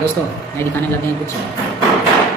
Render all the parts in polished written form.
दोस्तों मैं दिखाने जाते हैं कुछ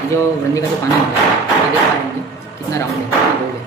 जो रंजे का जो पानी होता है, ये देख पा रहे हैं कि कितना राउंड है, कितना गोल है,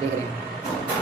देख रहे हैं।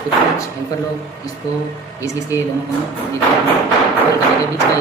तो कुछ हेल्पर लोग इसको घिस घिस के दोनों को गोल करने के बीच का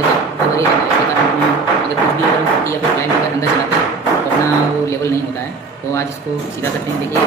अगर ये रहता है कि कारण अगर कुछ भी अगर या फिर क्लाइंट अगर अंदर चलाते हैं तो अपना वो लेवल नहीं होता है। तो आज इसको सीधा करते हैं। देखिए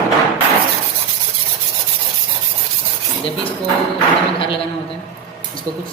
जब भी इसको अंदर में धार लगाना होता है, इसको कुछ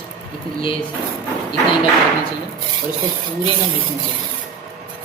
ये इतना एंगल रखना चाहिए और इसको पूरे में घिसना चाहिए,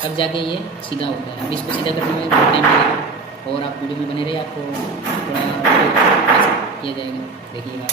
तब जाके ये सीधा होता है। अब इसको सीधा करने में बहुत टाइम लगेगा और आप वीडियो में बने रहिए, आपको थोड़ा किया जाएगा, देखिएगा।